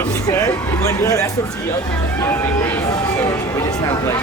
When you ask for tea, I'll so we just have like.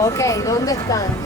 Okay, ¿dónde están?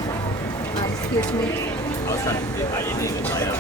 Excuse me. I was trying to get my evening light up.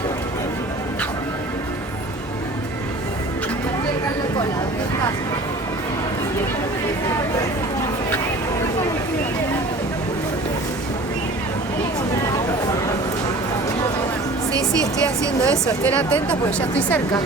Sí, estoy haciendo eso. Estén atentos porque ya estoy cerca.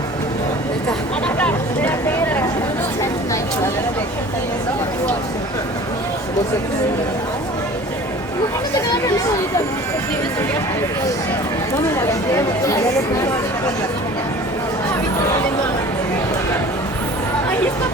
Ahí está.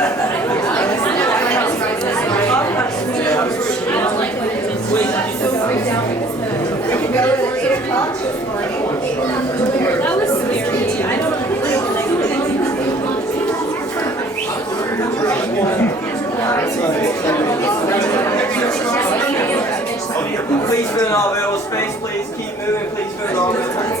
Please fill in all available space, please. Keep moving, please fill in all available space.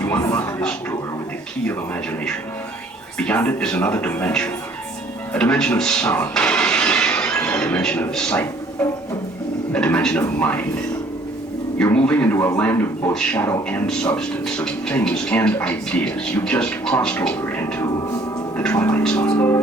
You unlock this door with the key of imagination. Beyond it is another dimension. A dimension of sound. A dimension of sight. A dimension of mind. You're moving into a land of both shadow and substance, of things and ideas. You've just crossed over into the Twilight Zone.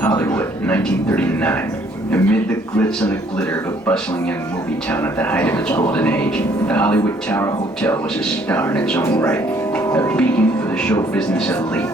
Hollywood, 1939. Amid the glitz and the glitter of a bustling young movie town at the height of its golden age, the Hollywood Tower Hotel was a star in its own right, a beacon for the show business elite.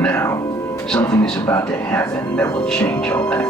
Now, something is about to happen that will change all that.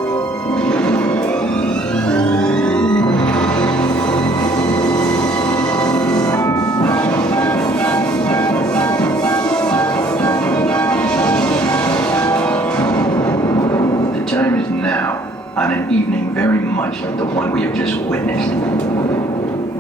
The time is now, on an evening very much like the one we have just witnessed.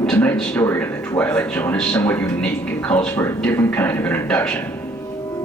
Tonight's story of the Twilight Zone is somewhat unique and calls for a different kind of introduction.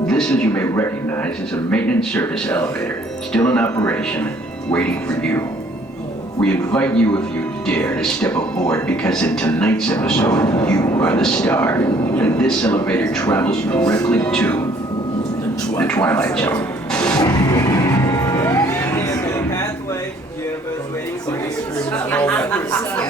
This, as you may recognize, is a maintenance service elevator, still in operation, waiting for you. We invite you, if you dare, to step aboard because in tonight's episode, you are the star, and this elevator travels directly to the Twilight Zone. Pathway, Jennifer's waiting for you.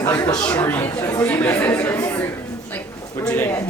Like the street. What's your name?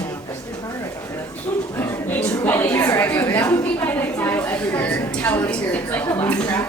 That would be my next title everywhere. Talented. It's like the last track.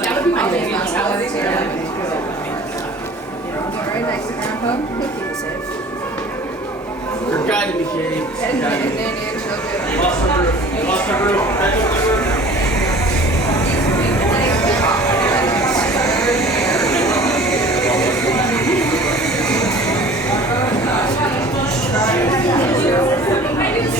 That would be my next talented. Very nice, Grandpa. Thank you, safe. You're guiding me, Katie. And children. Lost the roof. Lost the roof.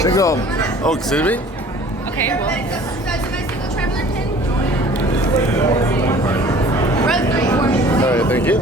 Single. Oh, excuse me? Okay, well. Alright, thank you.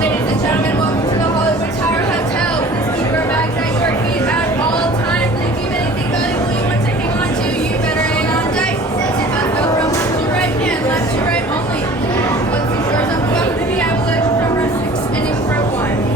Ladies and gentlemen, welcome to the Hollywood Tower Hotel. Please keep your bags at your feet at all times. And if you have anything valuable you want to hang on to, you better hang on tight. Seatbelts go from left to right and left to right only. Once these doors open up, we have a ledge from row 6 and in row 1.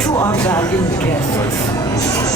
To our valued guests,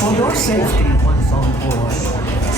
for your safety once on board,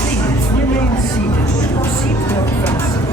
please remain seated with your seatbelt fastened,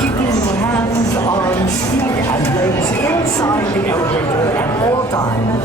keeping your hands, arms, feet, and legs inside the elevator at all times.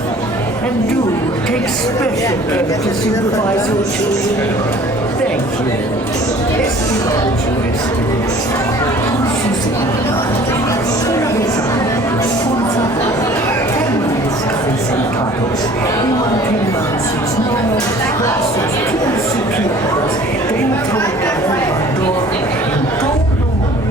And do take special care to supervise your children. Thank you.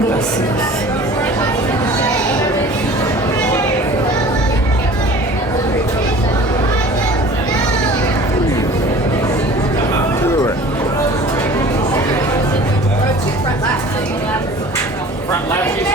Gracias. Front left, you said?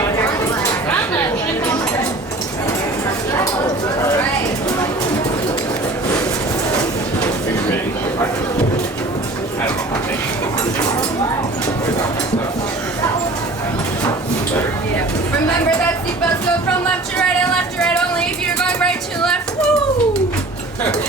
Remember that seatbelts go from left to right and left to right only. If you're going right to left, woo!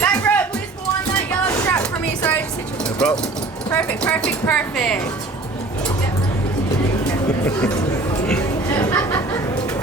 Back row, please pull on that yellow strap for me. Sorry, I just hit you. No problem. Perfect, perfect, perfect.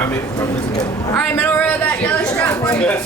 All right, middle row, that yellow strap for me, please.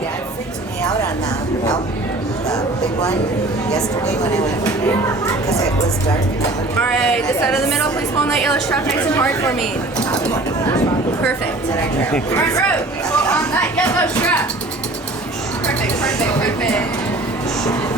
Yeah, it freaked me out on the big one yesterday when I went with her because it was dark. All right, this side of the middle, please pull on that yellow strap nice and hard for me. Perfect. Front row, pull on that yellow strap. Perfect, perfect, perfect.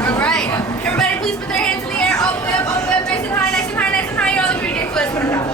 All right, everybody please put their hands in the air all the way up, nice and high, nice and high, nice and high. You all look ridiculous, put them down.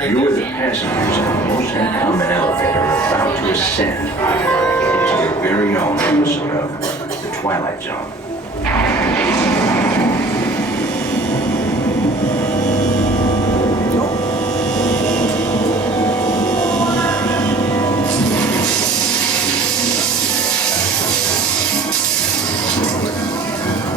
You are the passengers of the most uncommon elevator about to ascend into your very own episode of The Twilight Zone.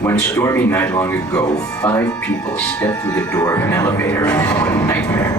One stormy night long ago, 5 people stepped through the door of an elevator and had a nightmare.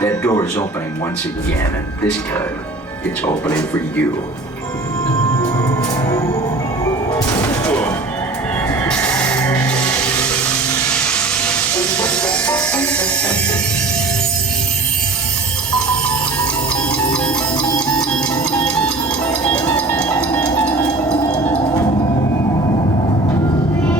That door is opening once again, and this time, it's opening for you.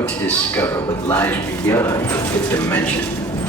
To discover what lies beyond the 5th dimension,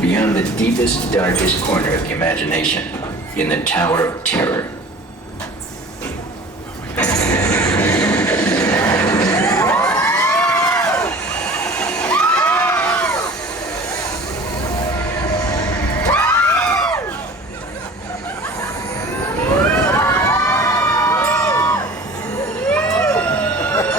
beyond the deepest, darkest corner of the imagination, in the Tower of Terror.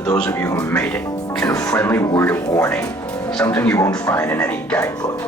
for those of you who made it, and a friendly word of warning. Something you won't find in any guidebook.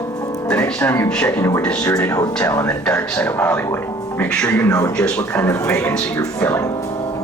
The next time you check into a deserted hotel on the dark side of Hollywood, make sure you know just what kind of vacancy you're filling,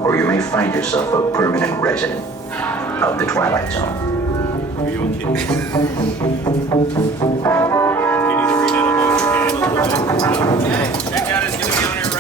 or you may find yourself a permanent resident of the Twilight Zone.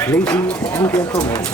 Ladies and gentlemen,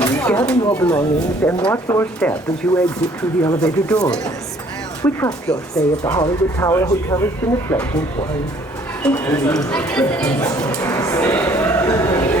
please gather your belongings and watch your step as you exit through the elevator doors. We trust your stay at the Hollywood Tower Hotel has been a pleasant one. Thank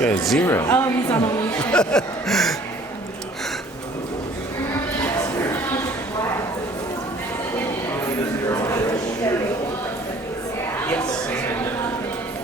Yeah, 0. Oh, he's on a leash.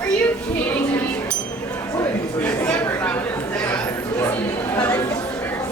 Are you kidding me?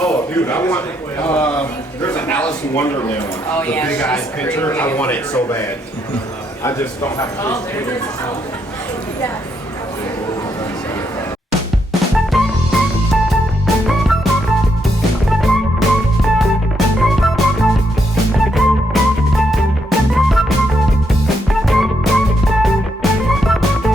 Oh, dude, I want. There's an Alice in Wonderland one. Oh, the yeah, big eyed she's picture. pretty I want it so bad. I just don't have to. Oh, there it is. Yeah.